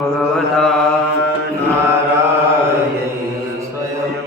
भगवता नारायणेन स्वयं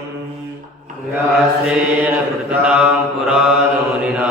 व्यासेन प्रतितां पुराणमुनिना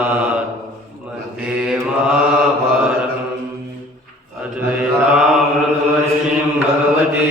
मध्ये महाभारतम् अद्वैतामृतवर्षिणीं भगवती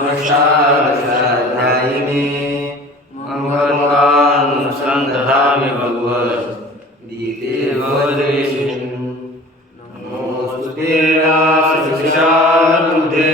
मशालशाध्यायिनी मङ्गलानुसन्दधामि भगवद्गीते भगवद्वेषिणीं नमोऽस्तुते शिक्षारुदे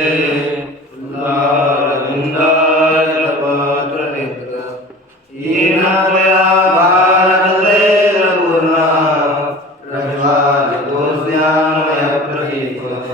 उदारविन्दायपात्रनेत्र येन त्वया भारततैलपूर्णा प्रज्वालितोऽस्म्यामयप्रदीपः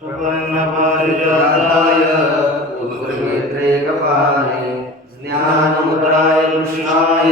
प्रपन्नपारिजाताय पुत्रमित्रेकपाणे ज्ञानमुद्राय कृष्णाय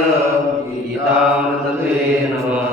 गीतामृतये नमः।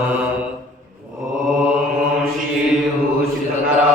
ॐ श्रीभूषितकरा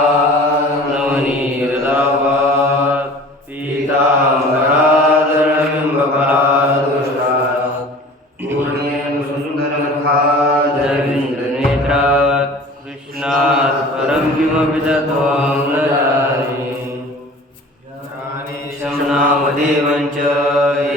नामदेवं च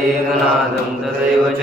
एकनाथं तथैव च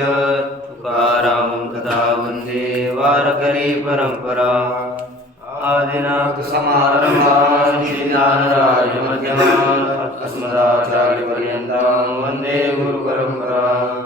तुकारां तथा वन्दे वारकरी परम्परा आदिनाथसमारम्भां श्रीज्ञानराजमध्यमाम् अस्मदाचार्यपर्यन्तां वन्दे गुरुपरम्पराम्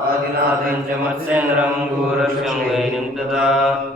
आदिनाथं च मत्स्येन्द्रं घोरक्षं वैरिं तथा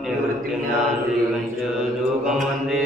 निवृत्तिज्ञानदेवं च लोकं वन्दे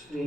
श्री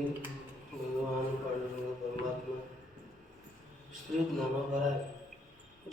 भगवान परमात्मा श्री ज्ञानोबराय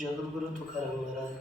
जगद्गुरु तुकाराम महाराज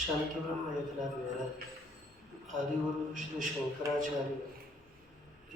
शांति ब्रह्म एकनाथ महाराज आदिगुरु श्री शंकराचार्य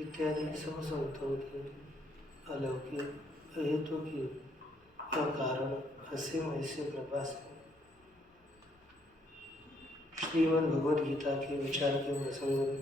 इत्यादि सब संतों की अलौकिक हेतु की कारण असीम ऐसे कृपा से श्रीमद् भगवद गीता के विचार के प्रसंग में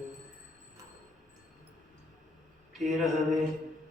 13वें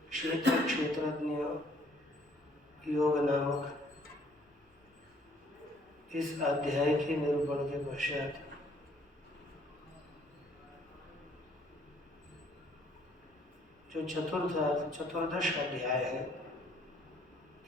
क्षेत्रज्ञ योग नामक इस अध्याय के निरूपण के पश्चात जो चतुर्दश अध्याय है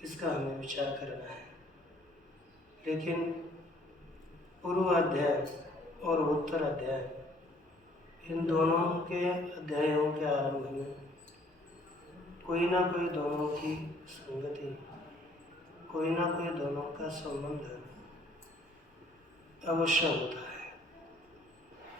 इसका हमें विचार करना है। लेकिन पूर्व अध्याय और उत्तर अध्याय इन दोनों के अध्यायों के आरंभ में कोई ना कोई दोनों की संगति, कोई ना कोई दोनों का संबंध अवश्य होता है।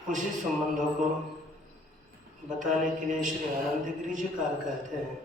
उसी संबंधों को बताने के लिए श्री आनंदगिरी जी कार कहते हैं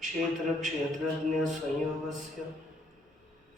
क्षेत्र क्षेत्रज्ञ संयोगस्य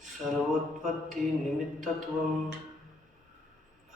सर्वोत्पत्ति निमित्तत्वम्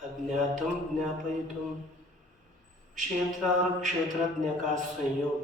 अज्ञातम ज्ञापयितुम क्षेत्र और क्षेत्रज्ञ का संयोग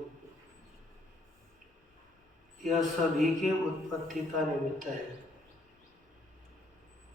यह सभी के उत्पत्ति का निमित्त है।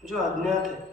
जो अज्ञात है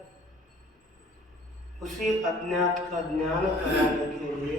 उसी अज्ञात का ज्ञान कराने के लिए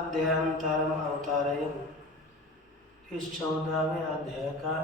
अध्यायांतरम अवतारयन् इस 14वें अध्याय का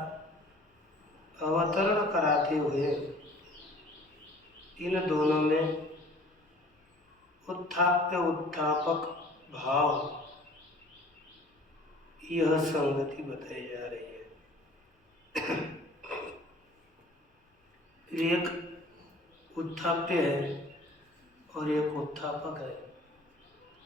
अवतरण कराते हुए इन दोनों में उत्थाप्य उत्थापक भाव यह संगति बताई जा रही है। एक उत्थाप्य है और एक उत्थापक है।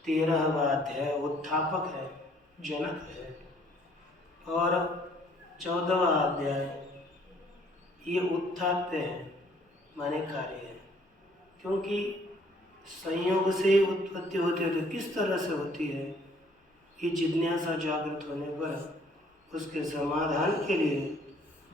13वां अध्याय उत्थापक है, जनक है, और 14वां अध्याय ये उत्थाप्य है, माने कार्य है। क्योंकि संयोग से उत्पत्ति होती है तो किस तरह से होती है, ये जिज्ञासा जागृत होने पर उसके समाधान के लिए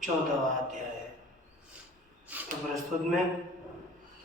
14वां अध्याय है। तो प्रस्तुत में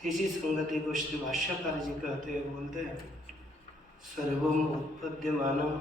इसी संगति को श्री भाष्यकार जी कहते हुए बोलते हैं सर्वम उत्पद्यमानम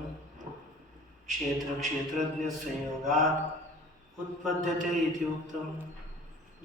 क्षेत्र क्षेत्रज्ञ संयोगात् उत्पद्यते इति उक्तम।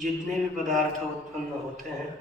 जितने भी पदार्थ उत्पन्न होते हैं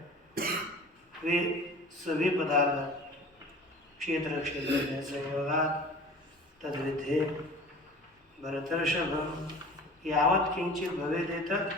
वे सभी पदार्थ क्षेत्र क्षेत्रज्ञ संयोगात् तद्विधे भरतर्षभं यावत् किंचित भवेदेतत्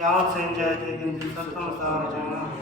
यावत् संजायते किंचित् तत्त्वं स्थावरजङ्गमं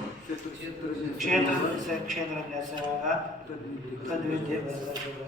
क्षेत्र से क्षेत्र जैसे होगा तद्विधि भरतर्षभ।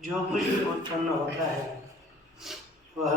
जो कुछ भी उत्पन्न होता है वह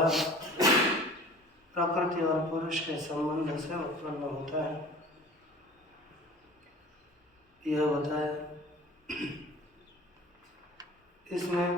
प्रकृति और पुरुष के संबंध से उत्पन्न होता है, यह बताया। इसमें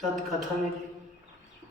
तत्कथमिति,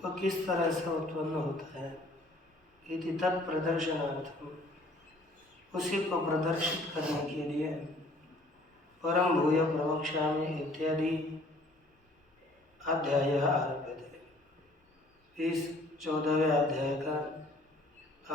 वह किस तरह से उत्पन्न होता है, इति तत्प्रदर्शनार्थम, उसी को प्रदर्शित करने के लिए परम भूय प्रवक्ष्यामि इत्यादि अध्याय आरभ्यते। इस 14वें अध्याय का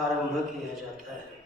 आरंभ किया जाता है।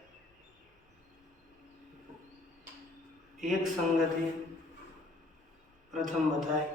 एक संगति प्रथम बताए,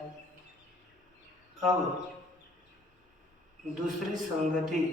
अब दूसरी संगति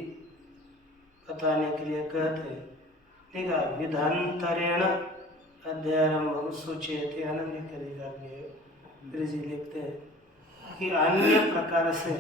बताने के लिए कहते हैं, ठीक है, विधांतरेण अध्यारंभम सूचयते आनंद जी लिखते हैं कि अन्य प्रकार से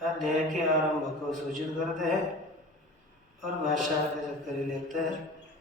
अध्याय के आरंभ को सूचित करते हैं, और भाषा का चक्कर लिखते हैं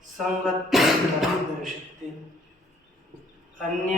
संगति दर्शयति, अन्य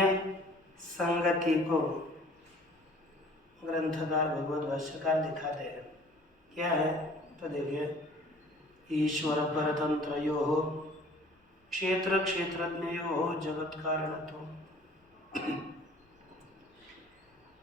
संगति को ग्रंथकार भगवत भाष्यकार दिखाते हैं। क्या है तो देखिए, ईश्वर परतंत्रयोः क्षेत्र क्षेत्रज्ञयोः जगत कारणत्वम्।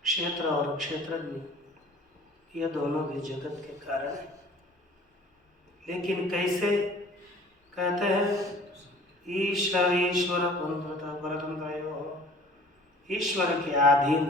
क्षेत्र और क्षेत्रज्ञ ये दोनों भी जगत के कारण हैं, लेकिन कैसे कहते हैं, ईश्वर परतंत्रयोः, ईश्वर के अधीन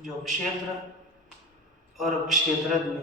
जो क्षेत्र और क्षेत्रज्ञ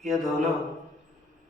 ये दोनों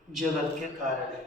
जगत के कारण है।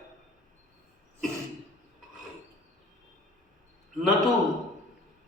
न तो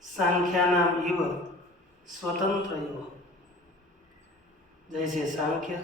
सांख्यानाम इव स्वतंत्रयोः, जैसे सांख्य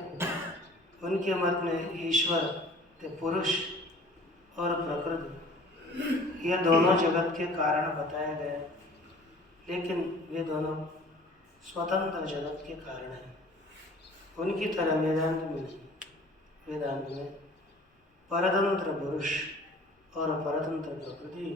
उनके मत में ईश्वर के पुरुष और प्रकृति ये दोनों जगत के कारण बताए गए, लेकिन वे दोनों स्वतंत्र जगत के कारण हैं। उनकी तरह वेदांत में नहीं, वेदांत में परतंत्र पुरुष और परतंत्र प्रकृति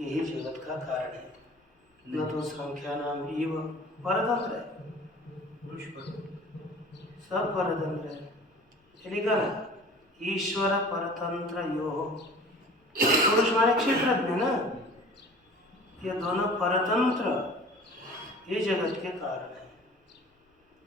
यही जगत का कारण है। न तो संख्यानाम इव, परतंत्र है, पुरुष सब परतंत्र है। लिखा ना, ईश्वर परतंत्र योः, पुरुष माने क्षेत्रज्ञ ना, ये दोनों परतंत्र ये जगत के कारण है।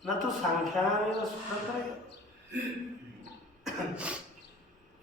न तो सांख्यानाम एवं स्वतंत्र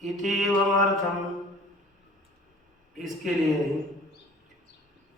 इति एवमर्थम, इसके लिए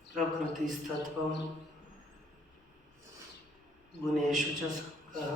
प्रकृतिस्तत्वम गुणेषु च संगः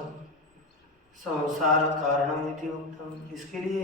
संसार कारणम इति उक्तम। इसके लिए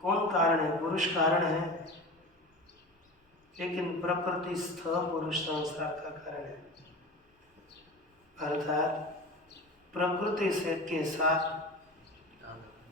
कौन कारण है? पुरुष कारण है, लेकिन प्रकृतिस्थ पुरुष संसार का कारण है। अर्थात प्रकृति से के साथ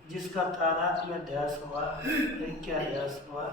जिसका तादात्म्य ध्यास हुआ, ऐक्याध्यास हुआ,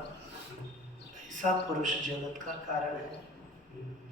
ऐसा पुरुष जगत का कारण है,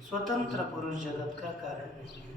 स्वतंत्र पुरुष जगत का कारण नहीं है।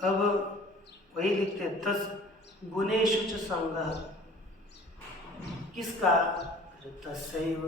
अब वही लिखते, तस् गुणेषु च संगः, किसका? तस्सैव,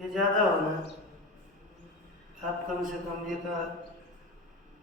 ये ज्यादा होना। आप कम से कम ये का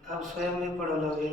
आप स्वयं भी पढ़ लोगे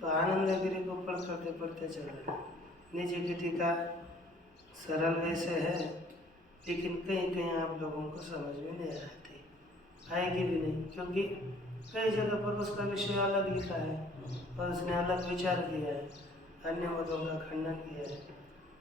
तो आनंदगिरी को पढ़ते पढ़ते चलो। निजी की टीका सरल वैसे है, लेकिन कहीं कहीं आप लोगों को समझ में नहीं आती, आएगी भी नहीं, क्योंकि कई जगह पर उसका विषय अलग लिखा है और उसने अलग विचार किया है, अन्य मतों का खंडन किया है।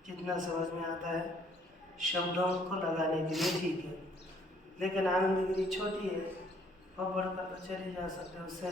जितना समझ में आता है शब्दों को लगाने के लिए ठीक है, लेकिन आनंदगिरी छोटी है और बढ़कर तो चली जा सकते, उससे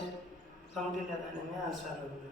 पंक्ति लगाने में आसान होगा।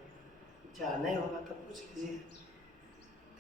जहाँ नहीं होगा तो पूछ लीजिए।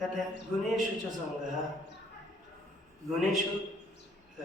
कहते हैं गुणेषु च संगः, गुणेषु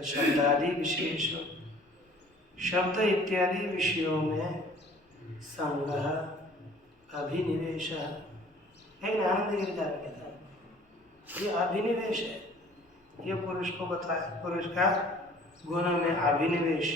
शब्दादि विशेषु, शब्द इत्यादि विषयों में संगः अभिनिवेश है। आनंदगिरी का था, ये अभिनिवेश है, ये पुरुष को बताया, पुरुष का गुणों में अभिनिवेश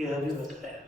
यह भी बताया।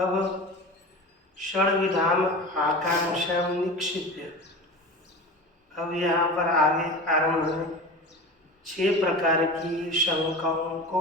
अब षड्विधाम आकांक्षा निक्षिप्य, अब यहाँ पर आगे आरंभ में 6 प्रकार की शंकाओं को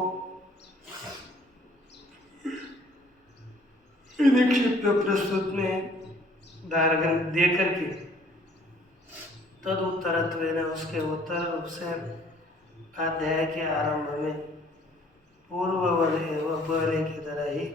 निक्षिप्त प्रस्तुत में दारगन दे करके तद उत्तरत्व ने उसके उत्तर रूप से अध्याय के आरंभ में पूर्ववले की तरह ही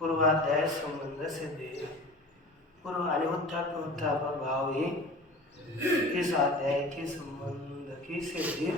पूर्वाध्याय संबंध से दे पूर्व उत्थापक भाव ही इस अध्याय के संबंध की सिद्धि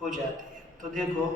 हो जाती है। तो देखो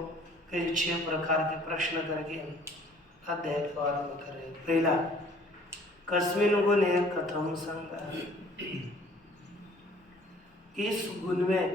कई 6 प्रकार के प्रश्न करके अध्याय को आरंभ करें। पहला, कस्मिन गुणे कथम संग, इस गुण में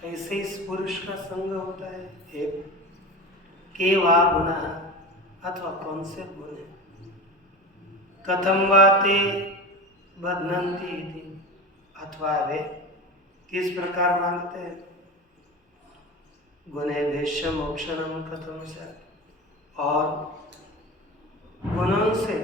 कैसे इस पुरुष का संग होता है। एक, के वा गुण, अथवा कौन से गुण है। कथम वा ते बध्नन्ति इति, अथवा वे किस प्रकार मानते हैं। गुणे भेष्य मोक्षणम कथम से, और गुणों से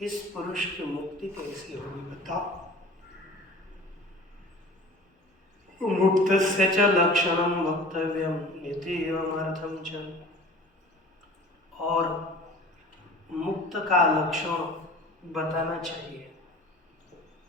इस पुरुष की मुक्ति कैसी होगी बताओ। मुक्तस्य च लक्षणं वक्तव्यम इति एवं अर्थम च, और मुक्त का लक्षण बताना चाहिए।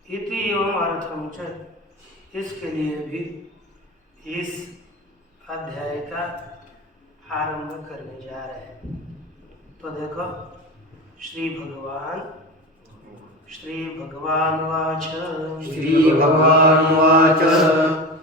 इति एवं अर्थम च, इसके लिए भी इस अध्याय का आरंभ करने जा रहे हैं। तो देखो श्री भगवान वाच, श्री भगवान वाच,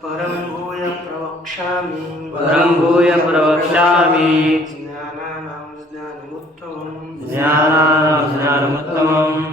परम भूय प्रवक्ष्यामि, परम भूय प्रवक्ष्यामि, ज्ञानानां ज्ञानमुत्तमम्, ज्ञानानां ज्ञानमुत्तमम्,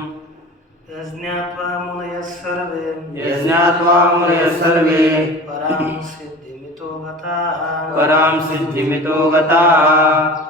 यज्ञात्वा मुनयः सर्वे, यज्ञात्वा मुनयः सर्वे, परां सिद्धिमितो गताः, परां सिद्धिमितो गताः।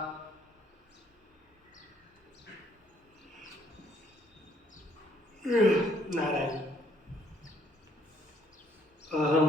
नारायण। अहम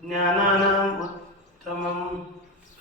ज्ञानानाम् उत्तमम्,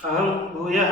अहम भूयः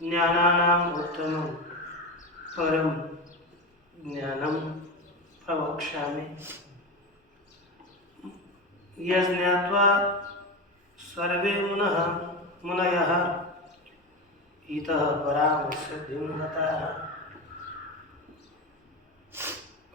ज्ञानानाम् उत्तमं परम ज्ञानं प्रवक्ष्यामि, यज्ञात्वा सर्वे मुनयः इतः परां सिद्धिं गताः।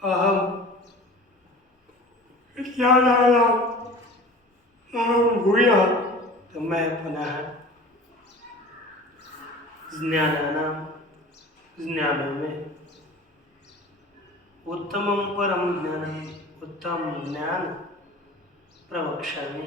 अहम ज्ञानानाम्, अहम भूयः, तो मैं पुनः ज्ञानानाम्, ज्ञानों में, उत्तमं परम ज्ञानं, उत्तम ज्ञान प्रवक्ष्यामि,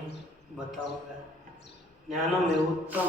बताऊंगा। ज्ञानों में उत्तम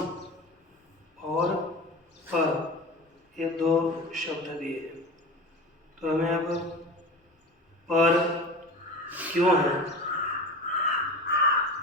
और पर, ये 2 शब्द दिए हैं। तो हमें अब पर क्यों है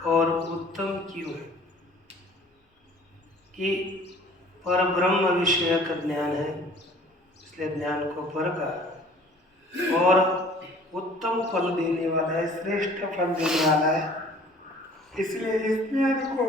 और उत्तम क्यों है, कि पर ब्रह्म विषय का ज्ञान है, इसलिए ज्ञान को पर का, और उत्तम फल देने वाला है, श्रेष्ठ फल देने वाला है, इसलिए इस ज्ञान को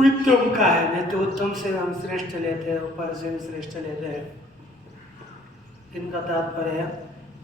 उत्तम का है। नहीं तो उत्तम से हम श्रेष्ठ लेते हैं, ऊपर से भी श्रेष्ठ लेते हैं। इनका तात्पर्य है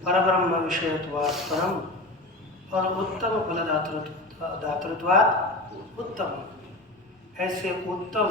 परब्रह्म विषयत्वात् परम, और उत्तम फल दातृत्वात् उत्तम। ऐसे उत्तम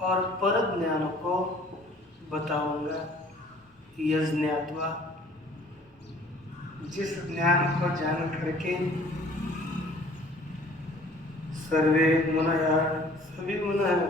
और पर ज्ञान को बताऊंगा। यज्ञात्वा, जिस ज्ञान को जान करके सर्वे मुनया, सभी मुनय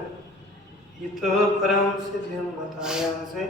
इतः परम सिद्धिं बताया, से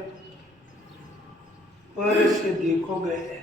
पर सिद्धि को गए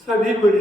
सभी बड़े,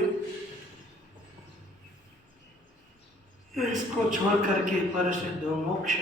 इसको छोड़ करके पर सिद्ध मोक्ष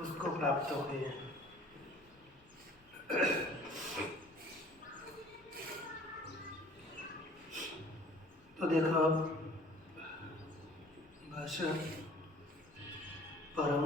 उसको प्राप्त हुए हैं। तो देखो भाषा परम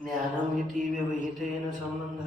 ज्ञानम इति व्यवहितेन संबंध।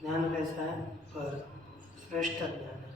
ज्ञान कैसा है, पर श्रेष्ठ ज्ञान है,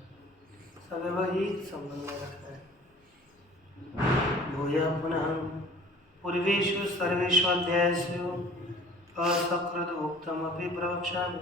सवयवहित संबंध रखता है। भूय पुनः पूर्वेषु सर्वेषु अध्यायेषु असकृत उक्तमपि प्रवक्ष्यामि।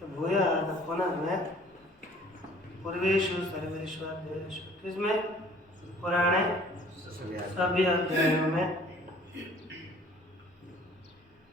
तो भूया पुनः मैं पूर्वेषु सर्वेषु अध्यायेषु, किसमें? पुराने सभी अध्यायों में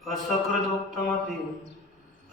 असकृत उक्तमपि,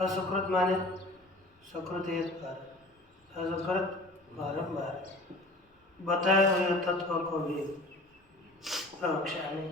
असकृत माने सकृत एक बार, असकृत बारंबार बताए हुए तत्व को भी प्रवक्ष्यामि,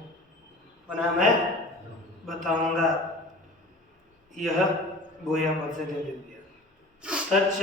पुनः मैं बताऊंगा। यह भूया पद से दे दिया। तच्च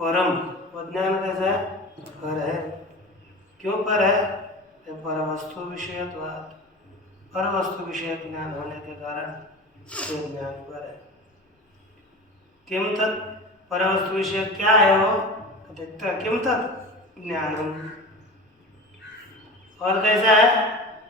परम, वो ज्ञान कैसा है? पर है। क्यों पर है? पर वस्तु विषयत्वात्, पर वस्तु विषय ज्ञान होने के कारण ये ज्ञान पर है। किम तत् पर वस्तु विषय क्या है वो? किम तत् ज्ञानम। और कैसा है?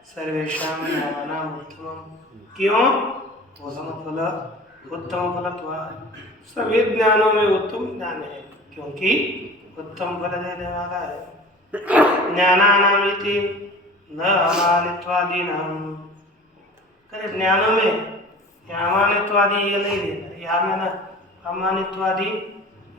सर्वेषां नामानां उत्तमम्। क्यों? उत्तम फलत्वात्, सभी ज्ञानों में उत्तम ज्ञान है, क्योंकि उत्तम फल देने वाला है। ज्ञानानाम् इति न अमानित्वादीनां, करे ज्ञानों में अमानित्वादी ये नहीं देना, यहाँ में ना अमानित्वादी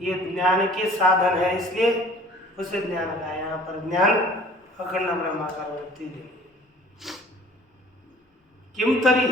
ये ज्ञान के साधन है, इसलिए उसे ज्ञान का यहाँ पर ज्ञान अखंड ब्रह्माकार वृत्ति देनी। किम तरी,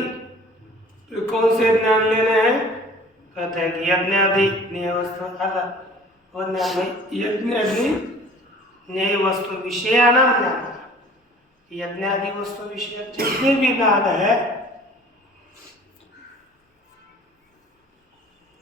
तो कौन से ज्ञान लेने हैं? कहते हैं कि यज्ञादि न्याय वस्तु आधा, और ज्ञान में यज्ञादि न्याय वस्तु विषयानाम ज्ञान, यज्ञादि वस्तु विषय जितने भी ज्ञान है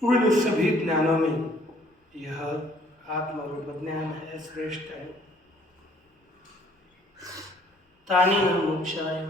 उन सभी ज्ञानों में यह आत्मरूप ज्ञान है, श्रेष्ठ है। तानी न मोक्षाय,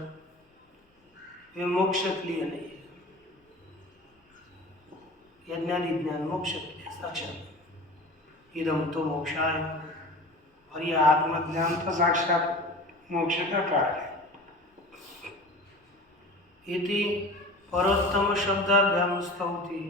वे मोक्ष के लिए नहीं है। यज्ञादि ज्ञान मोक्ष के लिए साक्षात, इदम तो मोक्षाय, और यह आत्मज्ञान तो साक्षात मोक्ष का कारण है। इति परोत्तम शब्दाभ्याम स्तौति,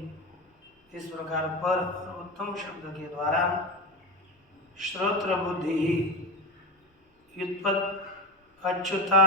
इस प्रकार पर उत्तम शब्द के द्वारा श्रोत्र बुद्धि व्युत्पत्ति अच्युता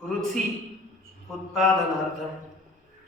रुचि उत्पादनार्थम,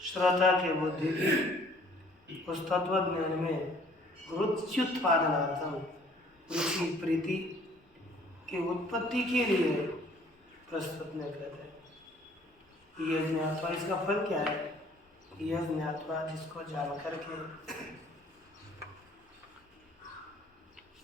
श्रोता के बुद्धि की उस तत्व ज्ञान में रुचि उत्पादनार्थम, रुचि प्रीति की उत्पत्ति के लिए प्रस्तुत न करते। यह ज्ञात्वा, इसका फल क्या है? यह ज्ञात्वा, जिसको जान करके,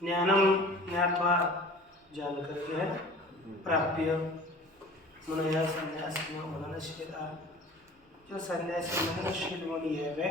ज्ञानम ज्ञात्वा जान करके है, प्राप्य मुनया संन्यासी मननशीला, जो संन्यासी मननशील मुनि है वे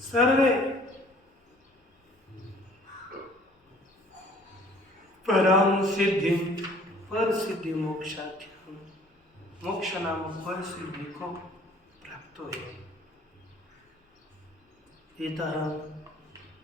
सर्वे परम सिद्धि, पर सिद्धि मोक्षाख्याम, मोक्ष नाम पर सिद्धि को प्राप्त हुए। इतः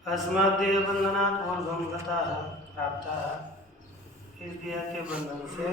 अस्मादेव बंधनात् ऊर्ध्वं गताः प्राप्ताः, इस दिया के बंधन से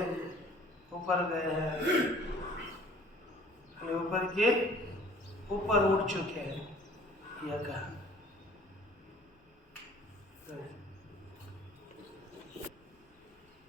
ऊपर गए हैं, ऊपर के ऊपर उठ चुके हैं, यह कहा।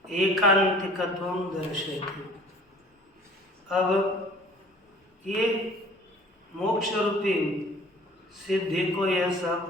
एकांतिकत्वं दर्शयति, अब ये मोक्ष रूपी सिद्धि को यह सब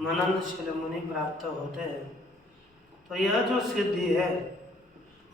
मननशील मुनि प्राप्त होते हैं, तो यह जो सिद्धि है,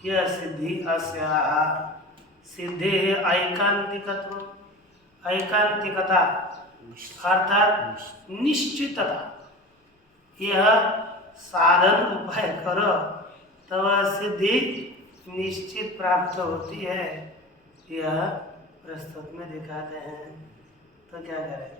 यह सिद्धि अस्याः सिद्धि है ऐकांतिकत्व, ऐकांतिकता अर्थात निश्चितता। यह साधन उपाय करो तो वह सिद्धि निश्चित प्राप्त होती है, यह प्रस्तुत में दिखाते हैं। तो क्या करें?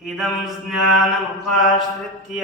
इदं ज्ञानमुपाश्रित्य,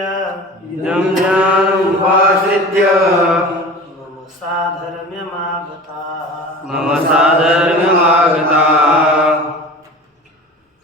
इदं ज्ञानमुपाश्रित्य मम साधर्म्यमागताः, मम साधर्म्यमागताः,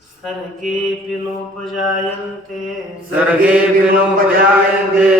सर्गेऽपि नोपजायन्ते, सर्गेऽपि नोपजायन्ते,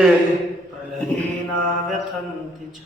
प्रलयेन व्यथन्ति च,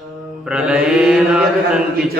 प्रलयेन व्यथन्ति च।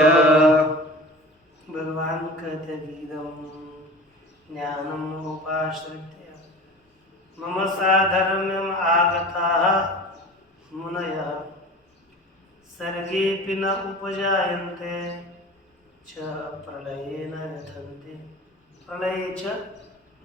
भगवान कहते हैं कि इदं ज्ञानम उपाश्रित्य मम साधर्म्यम आगताः मुनयः सर्गेऽपि न उपजायन्ते च प्रलये न व्यथन्ते प्रलये च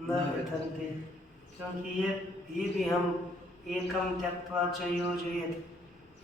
न व्यथन्ते। क्योंकि ये भी हम एकम त्यक्त्वा च योजयेत्,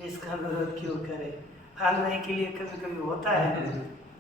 इसका विरोध क्यों करें। हारने के लिए कभी कभी होता है,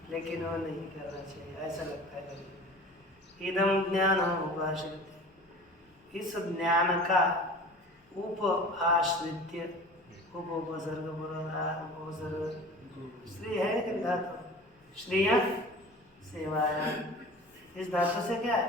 लेकिन वो नहीं करना चाहिए, ऐसा लगता है कभी। इदम ज्ञानम उपाश्रित्य, इस ज्ञान का उप आश्रित्य, उपसर्ग उपसर्ग श्री है लेकिन धातु श्रेय सेवाया, इस धातु से क्या है?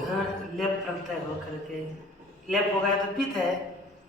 हाँ, लेप प्रत्यय हो करके, लेप हो गया तो पित है,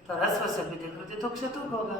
तो रस्व से पित कृति तुक से तुक होगा,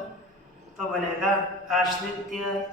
तो बनेगा आश्रित्य,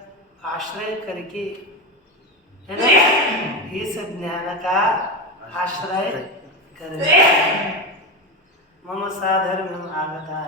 आश्रय करके, है ना, इस ज्ञान का आश्रय करके। मम साधर्म्यम आगता,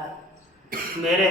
मेरे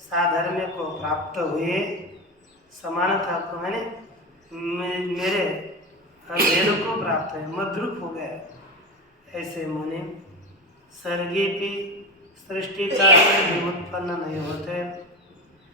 साधर्म्य को प्राप्त हुए, समानता को मैंने मेरे भेद को प्राप्त है, मद्रुप हो गए। ऐसे मुनि सर्गे की सृष्टि काल में भी उत्पन्न नहीं होते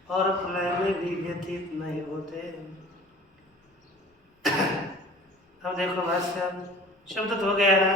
और प्रलय में भी व्यतीत नहीं होते। अब देखो भाष्य शब्द तो हो गया ना,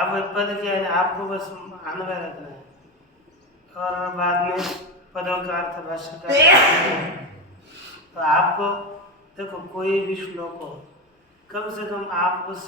अब पद क्या है, आपको बस अन्वय रखना है और बाद में पदों का अर्थ भाष्य का। तो आपको देखो कोई भी श्लोक हो, कम से कम आप उस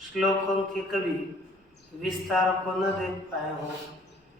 श्लोकों के कभी विस्तार को न देख पाए हो,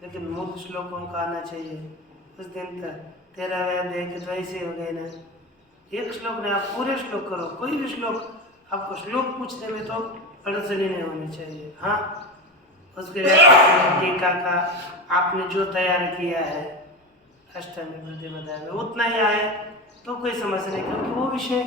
लेकिन मूल श्लोकों का आना चाहिए। उस दिन तक 13वें अध्याय के तो ऐसे हो गए ना, एक श्लोक में आप पूरे श्लोक करो, कोई भी श्लोक आपको श्लोक पूछने में तो अड़चनी नहीं होनी चाहिए। हाँ, उसके टीका का आपने जो तैयार किया है अष्टमी प्रतिपदा में उतना ही आए तो कोई समस्या नहीं, क्योंकि वो विषय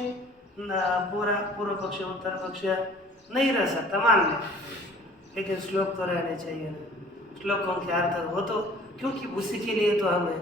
पूरा पूर्व पक्ष उत्तर पक्ष नहीं रह सकता मान लें, लेकिन श्लोक तो रहने चाहिए ना। श्लोकों के अर्थ हो तो, क्योंकि उसी के लिए तो हमें,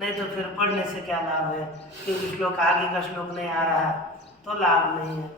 नहीं तो फिर पढ़ने से क्या लाभ है, क्योंकि श्लोक आगे का श्लोक नहीं आ रहा तो लाभ नहीं है।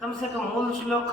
कम से कम मूल श्लोक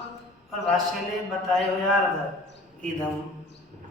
और भाष्य ने बताए हुए अर्थ इदम,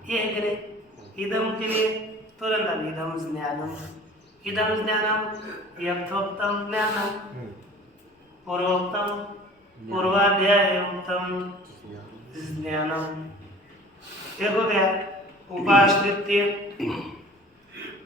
ये है कि नहीं, इदम के लिए तुरंत अब इदम ज्ञानम, इदम ज्ञानम यथोक्तम ज्ञानम, पूर्वोक्तम पूर्वाध्याय उत्तम ज्ञानम, ये हो गया उपाश्रित्य।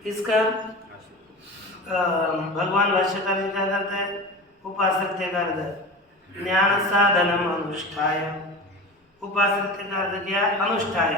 इसका भगवान भाष्यकार जी क्या करते हैं, उपाश्रित्य का अर्थ ज्ञान साधनम अनुष्ठाय, उपाश्रित्य का अर्थ क्या, अनुष्ठाय,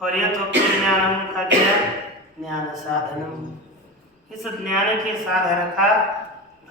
और यह तो ज्ञानम का क्या, ज्ञान साधनम, इस ज्ञान के साधन का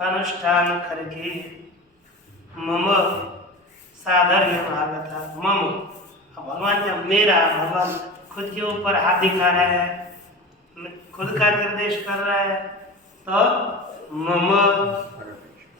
अनुष्ठान करके मम साधर्म्य आगता, मम, भगवान क्या, मेरा, भगवान खुद के ऊपर हाथ दिखा रहा है, खुद का निर्देश कर रहा है, तो मम,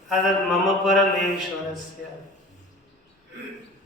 अगर मम परमेश्वरस्य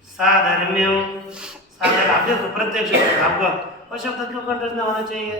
साधर्म्यम, साधर्म आप देखो प्रत्यक्ष आपको वो शब्द क्यों कंठस्थ न होना चाहिए,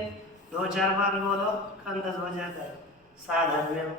2-4 बार बोलो कंठस्थ हो जाता है। साधर्म्यम,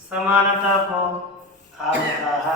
समानता को आगता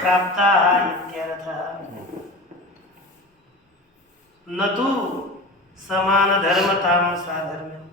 प्राप्ता इत्यर्थः, न तो समान धर्मताम साधर्म्यम।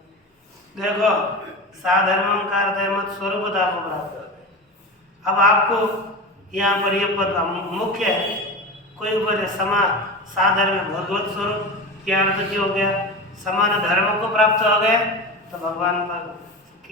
देखो साधर्मम का अर्थ है मत स्वरूपता को प्राप्त होता है। अब आपको यहाँ पर यह पद मुख्य है, कोई बोले समा साधर्म्य भगवत स्वरूप, क्या अर्थ क्यों हो गया, समान धर्म को प्राप्त हो गए तो भगवान पर,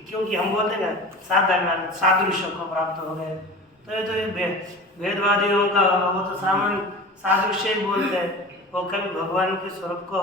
क्योंकि हम बोलते हैं साधर्म सादृश्य को प्राप्त हो गए, तो ये भेदवादियों का वो तो सामान्य सादृश्य ही बोलते हैं, वो कभी भगवान के स्वरूप को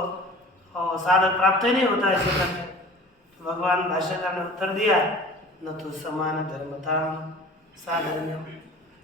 साधक प्राप्त ही नहीं होता ऐसे करके। तो भगवान भाष्यकार ने उत्तर दिया न तो समान धर्मता साधर्म्य,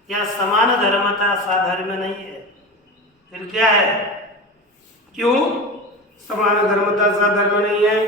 या समान धर्मता साधर्म्य नहीं है, फिर क्या है, क्यों समान धर्मता साधर्म्य नहीं है,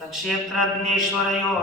क्षेत्रज्ञेश्वरयो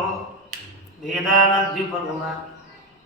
भेदानद्युपगमा,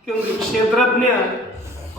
क्योंकि क्षेत्रज्ञ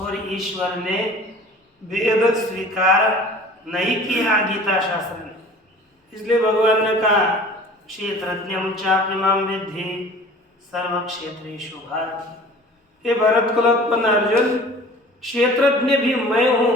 और ईश्वर ने भेद स्वीकार नहीं किया गीता शास्त्र ने, इसलिए भगवान ने कहा क्षेत्रज्ञम चाप्यमां विद्धि सर्व क्षेत्रेषु भारत, हे भरत कुलोत्पन्न अर्जुन, क्षेत्रज्ञ भी मैं हूँ,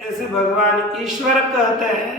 ऐसे भगवान ईश्वर कहते हैं,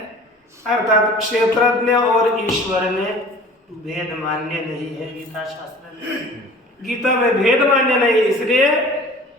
अर्थात क्षेत्रज्ञ और ईश्वर में भेद मान्य नहीं है गीता शास्त्र में। गीता में भेद मान्य नहीं, इसलिए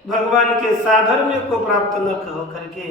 भगवान के साधर्म्य को प्राप्त न हो करके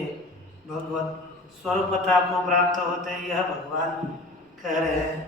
भगवत स्वरूपता को प्राप्त होते हैं, यह भगवान कह रहे हैं।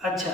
अच्छा,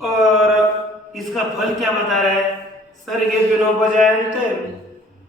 और इसका फल क्या बता रहे हैं? सर्गे विनोपजायन्ते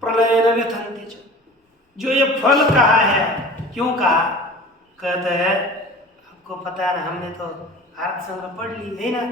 प्रलयेन व्यथन्ति च। जो ये फल कहा है, क्यों कहा? कहते हैं आपको पता है ना, हमने तो अर्थ संग्रह पढ़ ली है ना।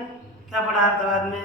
क्या पढ़ा अर्थवाद में?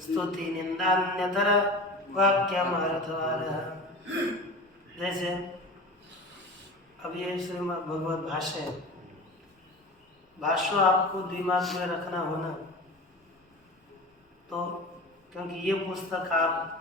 स्तुति निंदान्यतर वाक्यम अर्थवाद। जैसे अब ये श्रीमद् भगवत भाष्य है, भाष्य आपको दिमाग में रखना होना, तो क्योंकि ये पुस्तक आप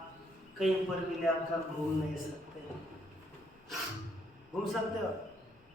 कहीं पर भी लेकर घूम नहीं सकते। घूम सकते हो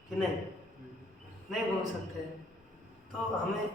कि नहीं? नहीं घूम सकते। तो हमें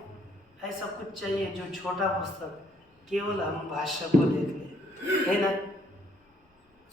ऐसा कुछ चाहिए जो छोटा पुस्तक केवल हम भाष्य को देख लें, है ना।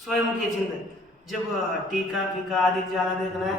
स्वयं की चिंतन, जब टीका फीका आदि ज़्यादा देखना है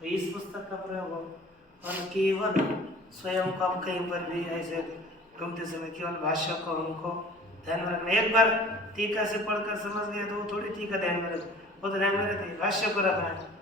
तो इस पुस्तक का प्रयोग हो, और केवल स्वयं को हम कहीं पर भी ऐसे घूमते समय केवल भाष्य को हमको ध्यान में रखना। एक बार टीका से पढ़कर समझ गए तो वो थोड़ी टीका ध्यान में रख, वो तो ध्यान में रहती है, भाष्य को रखना है।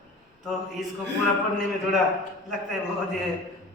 तो इसको पूरा पढ़ने में थोड़ा लगता है बहुत ये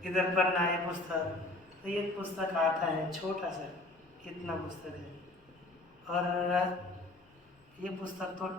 इधर पढ़ना है पुस्तक। तो ये पुस्तक आता है छोटा सा, इतना पुस्तक है, और ये पुस्तक तो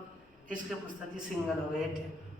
इसके पुस्तक की सिंगल हो गए,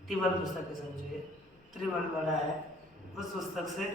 टिबल पुस्तक है समझिए, त्रिबल बड़ा है, उस पुस्तक से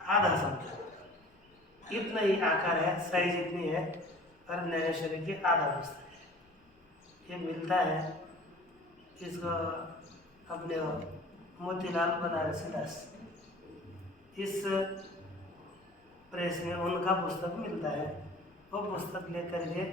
आधा समझो, इतना ही आकार है, साइज इतनी है, और नैनेश्वरी की आधा पुस्तक है। ये मिलता है, इसको अपने मोतीलाल बनारसी दास, इस प्रेस में उनका पुस्तक मिलता है। वो पुस्तक लेकर के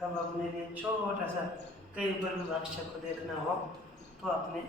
तब अपने लिए छोटा सा कहीं पर भी भाष्य को देखना हो तो अपने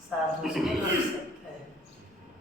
साथ उसको रख सकते हैं,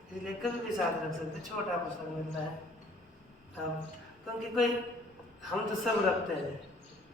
इसलिए कभी भी साथ रख सकते, छोटा पुस्तक मिलता है। अब क्योंकि कोई हम तो सब रखते हैं,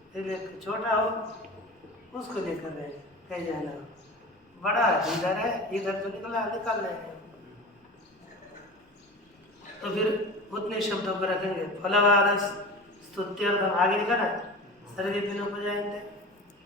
इसलिए छोटा हो उसको लेकर रहे कहीं जाना हो, बड़ा इधर है, इधर तो निकाल रहे हैं, तो फिर उतने शब्दों को रखेंगे। फलवाद स्तुत्यर्थम आगे लिखा ना, सर्गे विनोपजायन्ते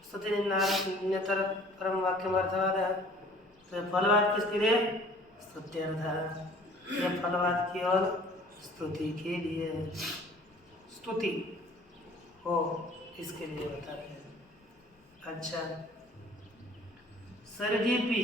स्तुति निन्दान्यतर परम वाक्यम अर्थवाद है। तो फलवाद किसके लिए? स्तुत्यर्थ। यह फलवाद केवल स्तुति के लिए, स्तुति हो इसके लिए बताते हैं। अच्छा, सर्गेपि,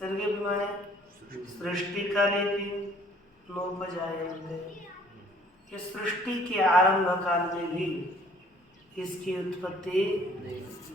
सर्गेपि माने सृष्टि काले भी नोपजायन्ते, कि सृष्टि के आरंभ काल में भी इसकी उत्पत्ति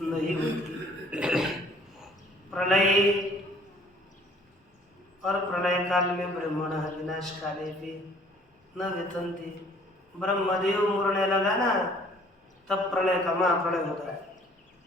नहीं होती। प्रलय और प्रलय काल में ब्रह्मणः विनाश काले भी न वितंती। ब्रह्मदेव मरने लगा ना, तब प्रलय का महाप्रलय होता है,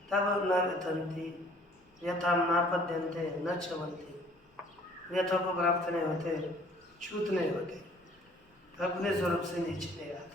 तब न वितंती यथा नापद्यन्ते न चवंती, व्यथा को प्राप्त नहीं होते, छूत नहीं होते, अपने स्वरूप से नीचे नहीं आते।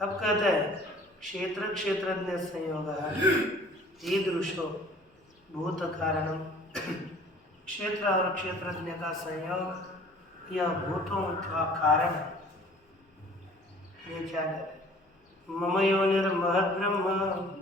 अब कहते हैं क्षेत्र क्षेत्रज्ञ संयोग ईदृशो भूत कारणम, क्षेत्र और क्षेत्रज्ञ का संयोग यह भूतों का कारण है। ये क्या है? मम योनिर्महद् ब्रह्म,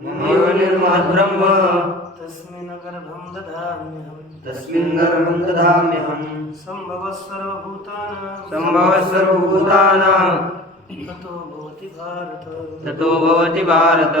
मम योनिर्महद् ब्रह्म, तस्मिन् गर्भं दधाम्यहम्, तस्मिन् गर्भं दधाम्यहम्, संभवः सर्वभूतानां, संभवः सर्वभूतानां, ततो भवति भारत, ततो भवति भारत।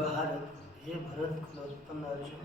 भारत, हे भरत कुलोत्पन्न अर्जुन,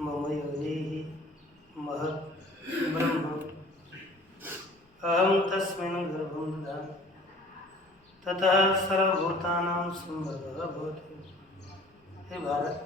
मम योनिः महद् ब्रह्म, अहं तस्मिन् गर्भं दधामि, ततः सर्वभूतानां संभवः भवति। हे भारत,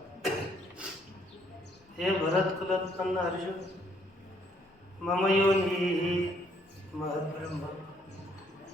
हे भरत कुलोत्पन्न अर्जुन, मम योनिः महद् ब्रह्म,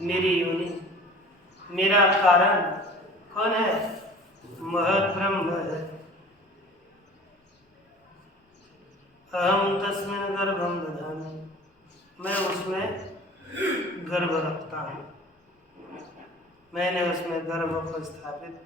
मेरी योनि, मेरा कारण कौन है? महद् ब्रह्म है। अहम तस्मिन् गर्भं दधामि, मैं उसमें गर्भ रखता हूँ, मैंने उसमें गर्भ को स्थापित,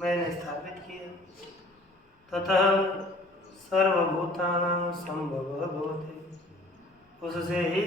मैंने स्थापित किया। ततः सर्वभूतानां संभवः भवति, उससे ही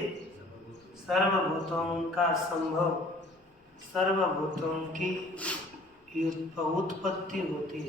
सर्वभूतों का संभव, सर्वभूतों की उत्पत्ति होती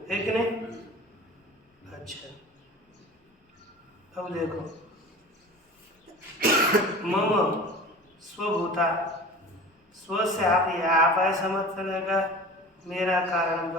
है कि नहीं? अच्छा, अब देखो, मम स्वभूता, स्व से आप ऐसा मत चलेगा मेरा कारण,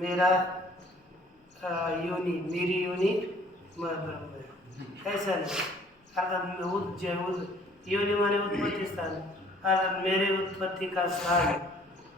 मेरा योनि, मेरी योनि मैं ब्रह्म है, ऐसा नहीं। अर्थात योनि माने उत्पत्ति स्थान, अर्थात मेरे उत्पत्ति का स्थान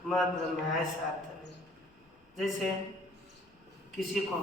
मैं ब्रह्म है, ऐसा अर्थ है। जैसे किसी को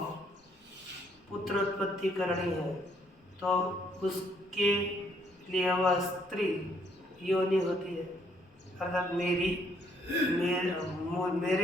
पुत्र उत्पत्ति करनी है तो उसके लिए वह स्त्री योनि होती है, अर्थात मेरे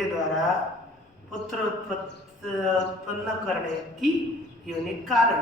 द्वारा पुत्र उत्पन्न करने की योनि कारण।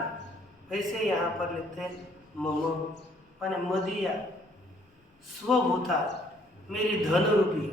वैसे यहाँ पर लिखते हैं मम माने मदिया स्वभूता, मेरी धन रूपी,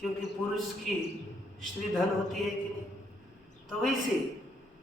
क्योंकि पुरुष की स्त्री धन होती है कि नहीं, तो वैसे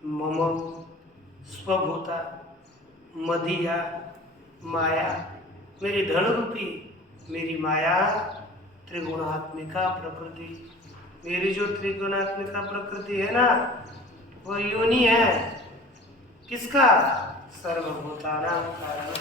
मम स्वभूता मदिया माया, मेरी धन रूपी मेरी माया त्रिगुणात्मिका प्रकृति, मेरी जो त्रिगुणात्मिका प्रकृति है ना, वो योनि है किसका? सर्वभूतानां कारण,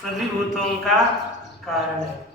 सभी भूतों का कारण है।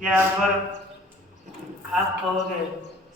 यहाँ पर आप कहोगे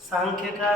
सांख्य का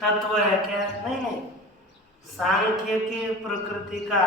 तत्व है क्या? नहीं, सांख्य के प्रकृति का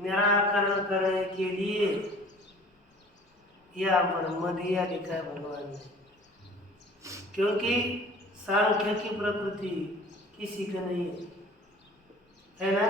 निराकरण करने के लिए यहाँ पर मदिया लिखा है भगवान ने, क्योंकि सांख्य की प्रकृति किसी का नहीं है ना,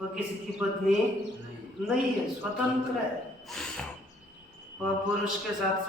वो किसी की पत्नी नहीं है, स्वतंत्र है। वह पुरुष के साथ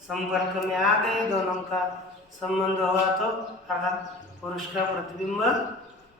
संपर्क में आ गए, दोनों का संबंध हुआ तो अर्थात पुरुष का प्रतिबिंब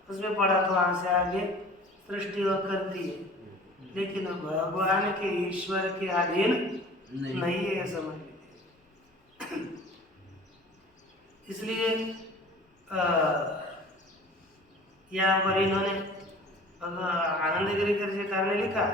उसमें पड़ा तो वहां से आगे सृष्टि वो करती है, लेकिन भगवान के ईश्वर के अधीन नहीं है, ये समझ लीजिए। इसलिए यहाँ पर इन्होंने आनंद गिरिकर जी ने लिखा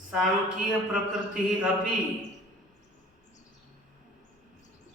सांख्य प्रकृति अपि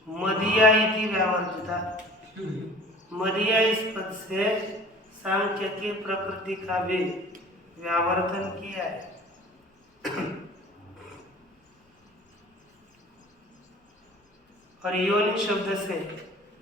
मदिया इति व्यावर्तिता, मदिया इस पद से सांख्य की प्रकृति का भी व्यावर्तन किया है। और योनि शब्द से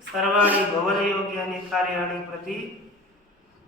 सर्वाणि भवन योग्यानि कार्याणि प्रति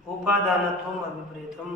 उपादानत्वम अभिप्रेतम,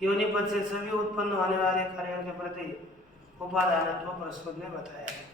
योनि पद से सभी उत्पन्न होने वाले कार्यों के प्रति उपादानत्व प्रस्तुत ने बताया है।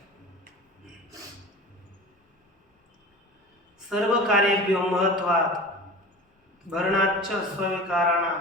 सर्व कार्येभ्यो महत्वात् भरणाच्च स्विकाराणां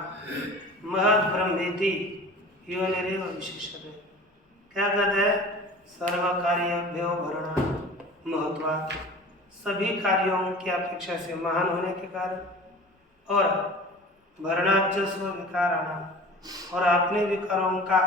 महत् ब्रह्मेति योनिरेव विशिष्यते। क्या कहते हैं? सर्व कार्येभ्यो भरणा महत्वात्, सभी कार्यों की अपेक्षा से महान होने के कारण, और भरणाच्च स्विकाराणां, और अपने विकारों का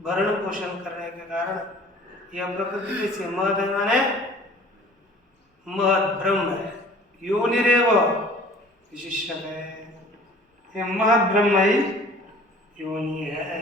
भरण पोषण करने के कारण यह प्रकृति से महत् है, माने महत् ब्रह्म है। योनिरेव विशिष्यते, ये महत् ब्रह्म ही योनि है।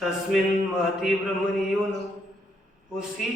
तस्मिन् महति ब्रह्मणि योनौ, उसी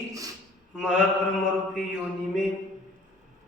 महत् ब्रह्म रूपी योनि में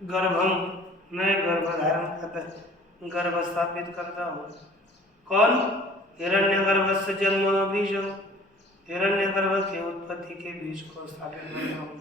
गर्भम, मैं गर्भ धारण करता, गर्भ स्थापित करता हूँ। कौन? हिरण्यगर्भ से जन्म बीजम, हिरण्यगर्भ के उत्पत्ति के बीज को स्थापित करता हूँ।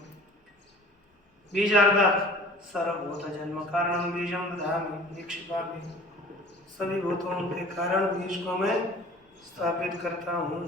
बीज अर्थात सर्वभूत जन्म कारण बीजम दधामि निक्षिपामि, सभी भूतों के कारण बीज को मैं स्थापित करता हूँ।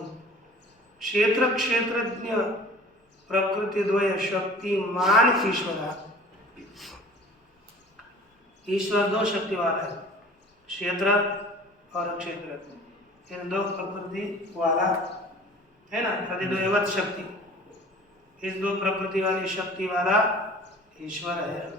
क्षेत्र क्षेत्रज्ञ प्रकृति द्वय शक्तिमान ईश्वर, ईश्वर दो शक्ति वाला है, क्षेत्र और क्षेत्र, इन दो प्रकृति वाला है ना, प्रतिद्वयवत शक्ति, इस दो प्रकृति वाली शक्ति वाला ईश्वर है।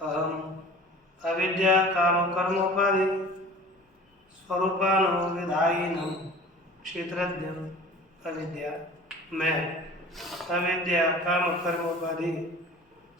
अहम अविद्या काम कर्मोपाधि स्वरूपानो विधायिनम क्षेत्रज्ञम अविद्या, मैं अविद्या काम कर्मोपाधि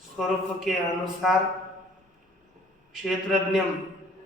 स्वरूप के अनुसार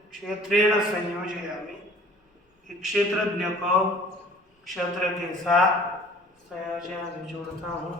क्षेत्रेण संयोजयामि, क्षेत्रज्ञ को क्षेत्र के साथ संयोजन जोड़ता हूँ।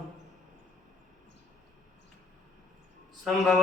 संभव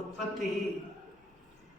उत्पत्ति ही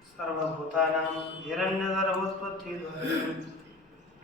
सर्वभूतानां हिरण्यगर्भोत्पत्ति द्वारा,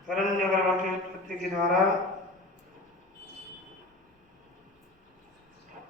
हिरण्यगर्भ की उत्पत्ति के द्वारा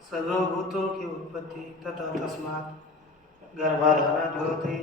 सर्वभूतों की उत्पत्ति तथा तस्मात् गर्भाधान होते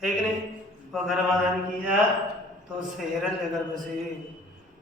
है कि नहीं। वह गर्भाधान किया तो उससे हिरण्यगर्भ से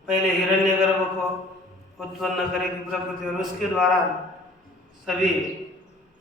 पहले हिरण्यगर्भ को उत्पन्न करेगी प्रकृति और उसके द्वारा सभी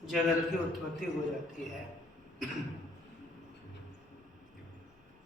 जगत की उत्पत्ति हो जाती है।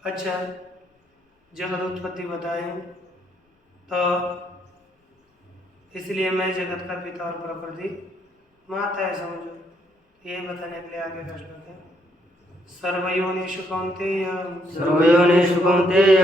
अच्छा, जगत उत्पत्ति बताए तो इसलिए मैं जगत का पिता और प्रकृति माता है, समझो। ये बताने के लिए आगे का श्लोक है। सर्वयोनिषु कौन्तेय सर्वयोनिषु कौन्तेय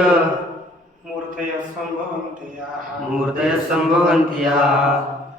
मूर्तयः सम्भवन्त्यः मूर्तयः सम्भवन्त्यः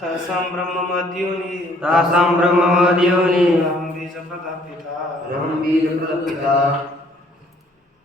तासां ब्रह्ममद्योनि तासां ब्रह्ममद्योनि अहं बीजप्रदः पिता। अहं बीजप्रदः पिता।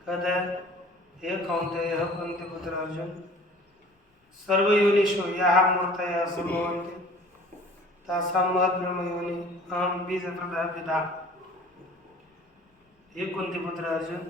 कहते हे कौन्तेय, कुंती पुत्र अर्जुन, सर्वयोनिषु याः मूर्तयः सम्भवन्ति तासां ब्रह्मयोनि अहं बीजप्रदः पिता। हे कुंती पुत्र अर्जुन,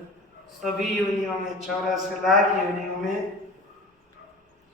सभी योनियों में 84 लाख योनियों में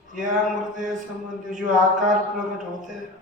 यह मूर्ति संबंधी जो आकार प्रकट होते हैं,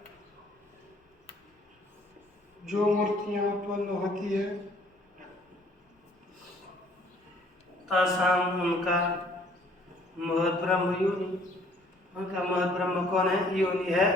जो मूर्तियां उत्पन्न होती है, तासाम उनका महद ब्रह्म योनि, उनका महद ब्रह्म कौन है? योनि है,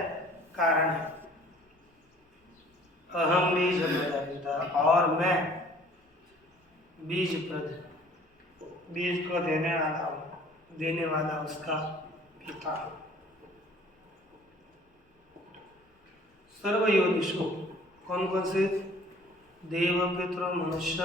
कारण है। अहम बीज प्रदा, और मैं बीज प्रद, बीज को देने वाला उसका पिता। सर्वयोनिषु कौन कौन से? देव पितृ मनुष्य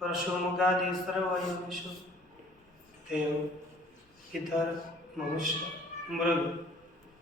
परशुमुखादि सर्वयोनिषु, देव पितर मनुष्य मृग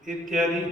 इत्यादि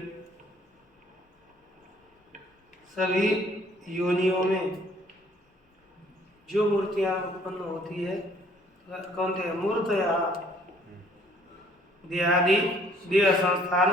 सभी योनियों में जो मूर्तियां उत्पन्न होती है कौन थे? मूर्तया देहादि देह संस्थान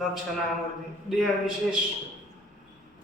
लक्षणामूर्ति, देह विशेष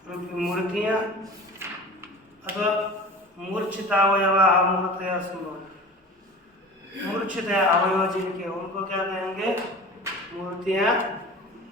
रूपी मूर्तियां अथवा मूर्छितावयवा मूर्तया संभव। मूर्छित अवयव जिनके, उनको क्या कहेंगे? मूर्तियां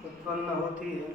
उत्पन्न होती है।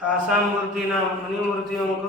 तासाम मूर्ति नाम, उन्हीं मूर्तियों को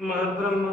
महद ब्रह्म,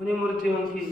उन्हीं मूर्तियों की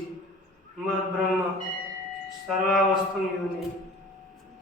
महद ब्रह्म सर्वावस्था योनि,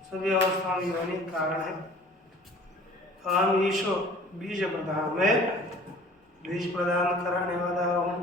सभी अवस्थाओं में योनि कारण है। अहम ईशो बीज प्रदान, मैं बीज प्रदान कराने वाला हूँ,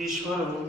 ईश्वर हूँ।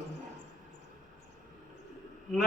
न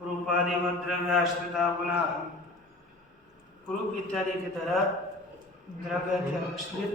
रूपादि व द्रव्याश्रिता पुनः, रूप इत्यादि की तरह द्रव्य के आश्रित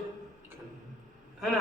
है ना।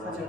अच्छा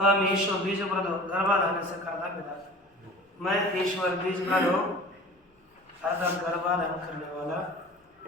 हम ईश्वर बीज प्रद हो, गर्भाधान से करता पिता, मैं ईश्वर बीज प्रद हो अर्थात गर्भाधान करने वाला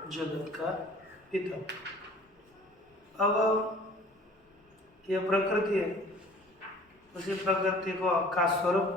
जगत का पिता। अब यह प्रकृति है, उसी प्रकृति को का स्वरूप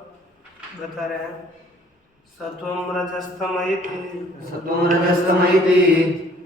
बता रहे हैं। सत्वम रजस्तम इति, सत्वं रजस्तम इति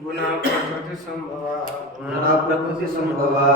गुणा प्रकृति संभवा, गुणा प्रकृति संभवाः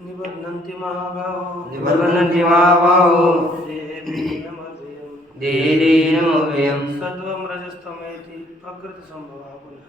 निबध्नन्ति महाबाहो, निबध्नन्ति महाबाहो देहे दीनमव्ययम्, देहे दीनमव्ययम्। सत्वम रजस्तम इति प्रकृति संभवा गुणा,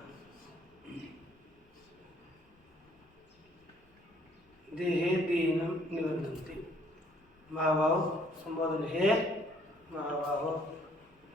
देहे दीनम निबध्नन्ति। महाबाहो संबोधन है, महाबाहो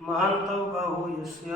महानतो बाहु यस्य,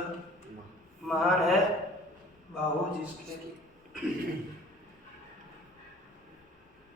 महान है बाहु जिसके।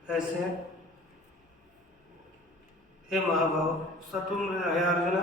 ऐसे हे महाबाहो, सत्वम है अर्जुन,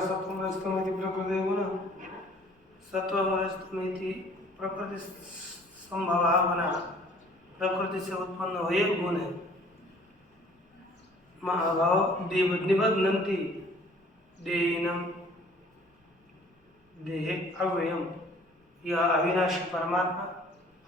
सत्वम रजतम प्रकृति गुण, सत्वम रजतम प्रकृति संभवा गुणा, प्रकृति से उत्पन्न हुए गुण है। महाभाव निबध्नन्ति देहिनम देहे अव्ययम, यह अविनाशी परमात्मा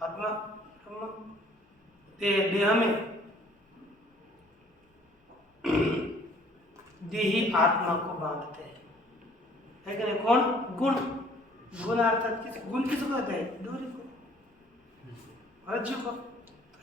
आत्मा ब्रह्म देह में देही आत्मा को बांधते हैं, है कि नहीं? कौन? गुण। गुण अर्थात गुण किसको कहते हैं? डोरी को, रज्जु को।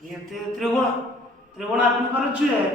ये त्रिगुणात्मक रज्जु है,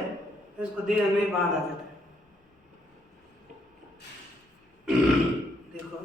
इसको देह में बांधा जाता है। देखो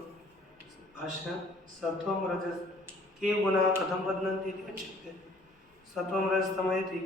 भाष्य, सत्वम रजस के गुणा कथम बध्नन्ति इति उच्यते। सत्वम रजस्तमयति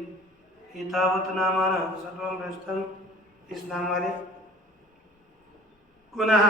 एतावत् नामानः सत्वम रजतम, इस नाम वाले गुणः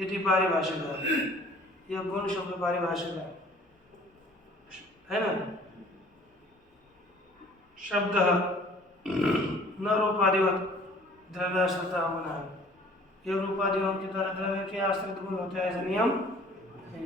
इति पारिभाषिकः, यह गुण शब्द पारिभाषिक है ना। शब्द न रूपादिवत द्रव्याश्रित होना है, ये रूपादियों की तरह द्रव्य के आश्रित गुण होते हैं, ऐसा नियम है।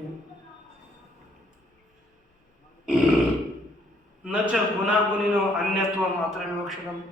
न च गुणा गुणिनो अन्यत्वम अत्र विवक्षितम,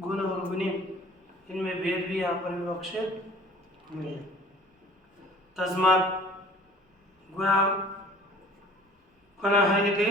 गुण और गुणी इनमें भेद भी यहाँ पर विवक्षित नहीं है। तस्मात् गुणा गुणः इति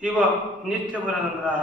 इव नित्य परतंत्रः,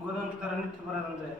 गुणों की तरह नित्य परतंत्र है।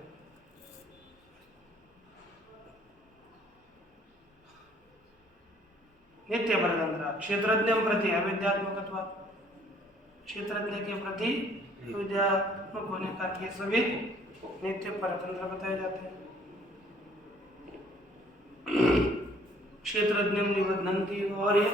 नित्य परतंत्र क्षेत्रज्ञ प्रति अविद्यात्मकत्वात्, क्षेत्रज्ञ के प्रति विद्यात्मक होने का ये सभी नित्य परतंत्र बताए जाते हैं। क्षेत्रज्ञ निबध्नन्ति, और ये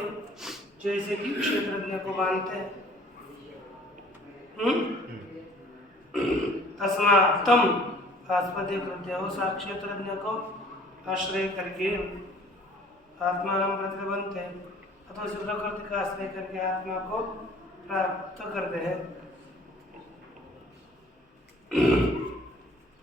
जैसे कि क्षेत्रज्ञ को बांधते हैं। तस्मात् तम आस्पदे कृत्य हो, सा क्षेत्रज्ञ को आश्रय करके आत्मा प्रति बनते हैं, अथवा इस प्रकृति का आश्रय करके आत्मा को प्राप्त करते हैं।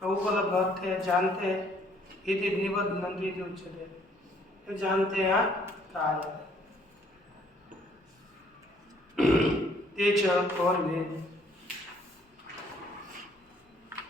उपलब्ध है, जानते हैं, इति निबध्नन्ति इति उच्यते, तो जानते हैं कहा जाता है। तेज और वे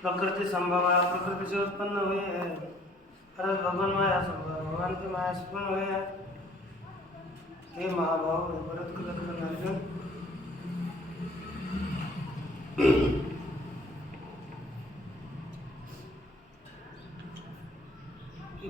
प्रकृति संभव है, प्रकृति से उत्पन्न हुए हैं, अर्थात भगवान माया संभव, भगवान की माया से उत्पन्न हुए हैं। हे महाभाव भरत को लक्षण अर्जुन,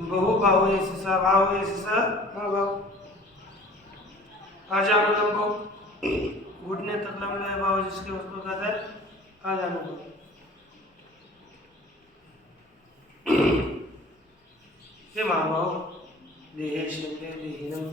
बहु भाव ऐसा भाव ऐसा महाभाव, आजान लंबो, घुटने तक लंबे भाव जिसके उसको कहते हैं आजान लंबो। हे महाभाव देहे शरीरे देहिनम,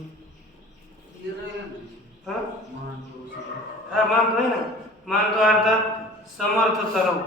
मान तो है ना, मान तो अर्थात समर्थ तरव,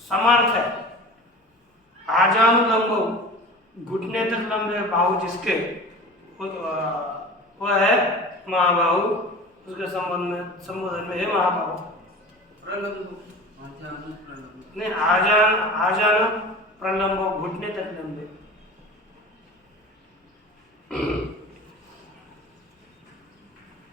समर्थ है। आजानुलंबो, घुटने तक लंबे बाहु जिसके, वो है महाबाहु, उसके संबोधन में है महाबाहु। नहीं, आजान प्रलंबो, घुटने तक लंबे।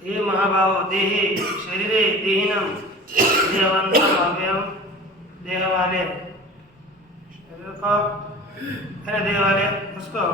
ये महाबाहु देहे शरीरे देहिनम, देहवंतम अव्ययम, देह वाले शरीर को है ना, देह वाले उसको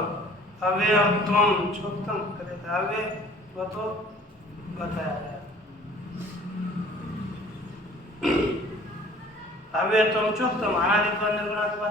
अव्ययत्वम चोक्तम कहते, अव्यय तो बताया गया। अव्ययत्वम चोक्तम अनादित्व निर्गुणात्मा,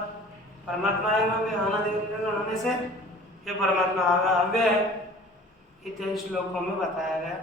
परमात्मा में अनादि निर्गुण होने से ये परमात्मा अव्यय है, इत्यादि श्लोकों में बताया गया।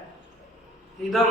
इदम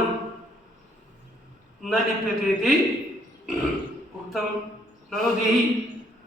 न लिप्यते इति उत्तम ननु देही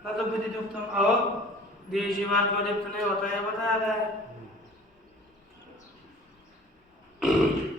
न लिप्यते उत्तम, और देह जीवात्मा लिप्त नहीं होता है, बताया गया है।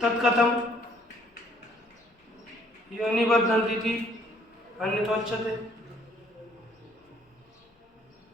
तत्कथम यो निबध्नन्ति इति अन्यतोच्यते,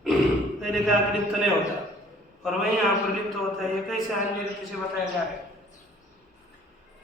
पहले कहा कि लिप्त नहीं होता और वहीं यहाँ पर लिप्त होता है, ये कैसे अन्य रीति से बताया जा रहा है?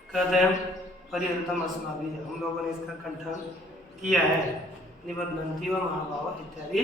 कहते हैं परिहृतम अस्माभिः, हम लोगों ने इसका कंठन किया है। निबध्नन्ति व महाभाव इत्यादि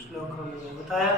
श्लोकों में बताया,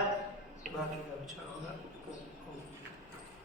बाकी का विचार होगा।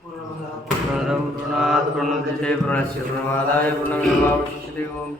पूर्णमदः पूर्णोदते पूर्णस्य पूर्णमादाय पूर्णमेवावशिष्यते। ओम